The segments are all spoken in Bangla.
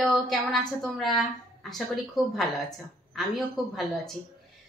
হ্যালো, কেমন আছো তোমরা? আশা করি খুব ভালো আছো। আমিও খুব ভালো আছি।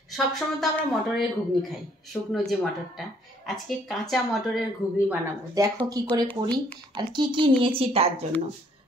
সবসময় তো আমরা মটরের ঘুগনি খাই, শুকনো যে মটরটা। আজকে কাঁচা মটরের ঘুগনি বানাবো। দেখো কি করে করি আর কি কি নিয়েছি তার জন্য।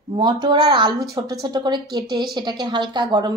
মটর আর আলু ছোট ছোট করে কেটে সেটাকে হালকা গরম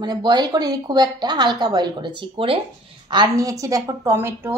মানে বয়েল করে খুব একটা হালকা বয়েল করেছি করে। আর নিয়েছি দেখো টমেটো,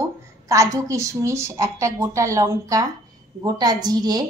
কাজু কিশমিশ, একটা গোটা লঙ্কা, গোটা জিরে,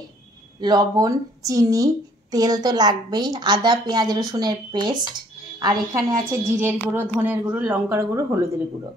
লবণ, চিনি, তেল তো লাগবেই, আদা পেঁয়াজ রসুনের পেস্ট, আর এখানে আছে জিরের গুঁড়ো, ধনের গুঁড়ো, লঙ্কার গুঁড়ো, হলুদের গুঁড়ো,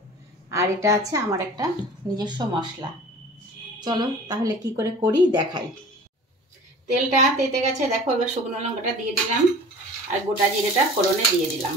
আর এটা আছে আমার একটা নিজস্ব মশলা। চলো তাহলে কি করে করি দেখাই। তেলটা তেতে গেছে, দেখো এবার শুকনো লঙ্কাটা দিয়ে দিলাম আর গোটা জিরেটা ফোড়নে দিয়ে দিলাম।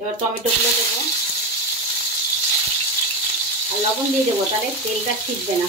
এবার টমেটোগুলো দেবো আর লবণ দিয়ে দেবো, তাহলে তেলটা ছিটবে না।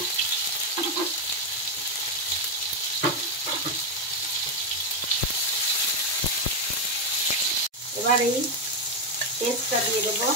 এবার এই পেস্টটা দিয়ে দেবো।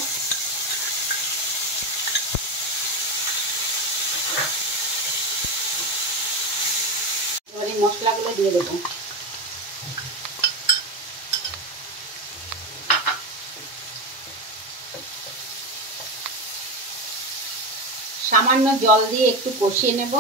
এবার এই মশলাগুলো দিয়ে দেবো। সামান্য জল দিয়ে একটু কষিয়ে নেব।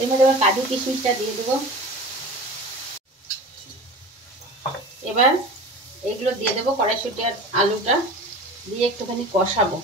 এর মধ্যে এবার কাজু কিশমিশটা দিয়ে দেবো। এবার এইগুলো দিয়ে দেবো, কড়াইশুঁটি আর আলুটা দিয়ে একটুখানি কষাবো।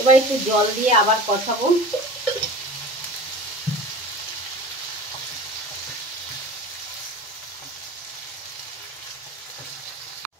এবার একটু জল দিয়ে আবার কষাবো।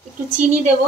একটু চিনি দেব।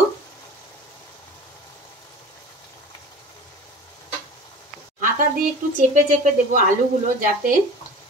হাতা দিয়ে একটু চেপে চেপে দেবো আলুগুলো, যাতে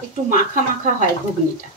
একটু মাখা মাখা হয় ঘুগনিটা।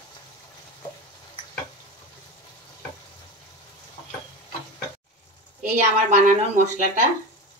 এই আমার বানানোর মশলাটা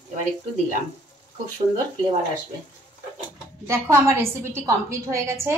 এবার একটু দিলাম, খুব সুন্দর ফ্লেভার আসবে। দেখো আমার রেসিপিটি কমপ্লিট হয়ে গেছে।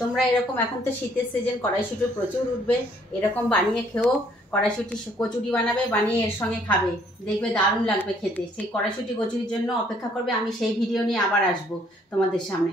তোমরা এরকম, এখন তো শীতের সিজন, কড়াইশুঁটি প্রচুর উঠবে, এরকম বানিয়ে খেও। কড়াইশুঁটি কচুরি বানাবে, বানিয়ে এর সঙ্গে খাবে, দেখবে দারুণ লাগবে খেতে। সেই কড়াইশুঁটি কচুরির জন্য অপেক্ষা করবে, আমি সেই ভিডিও নিয়ে আবার আসবো তোমাদের সামনে।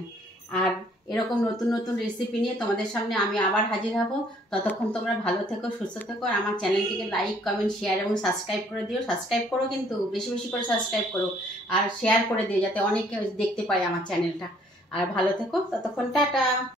আর এরকম নতুন নতুন রেসিপি নিয়ে তোমাদের সামনে আমি আবার হাজির হব। ততক্ষণ তোমরা ভালো থেকো, সুস্থ থেকো। আর আমার চ্যানেলটিকে লাইক, কমেন্ট, শেয়ার এবং সাবস্ক্রাইব করে দিও। সাবস্ক্রাইব করো, কিন্তু বেশি বেশি করে সাবস্ক্রাইব করো আর শেয়ার করে দিও, যাতে অনেকে দেখতে পায় আমার চ্যানেলটা। আর ভালো থেকো, ততক্ষণ টাটা।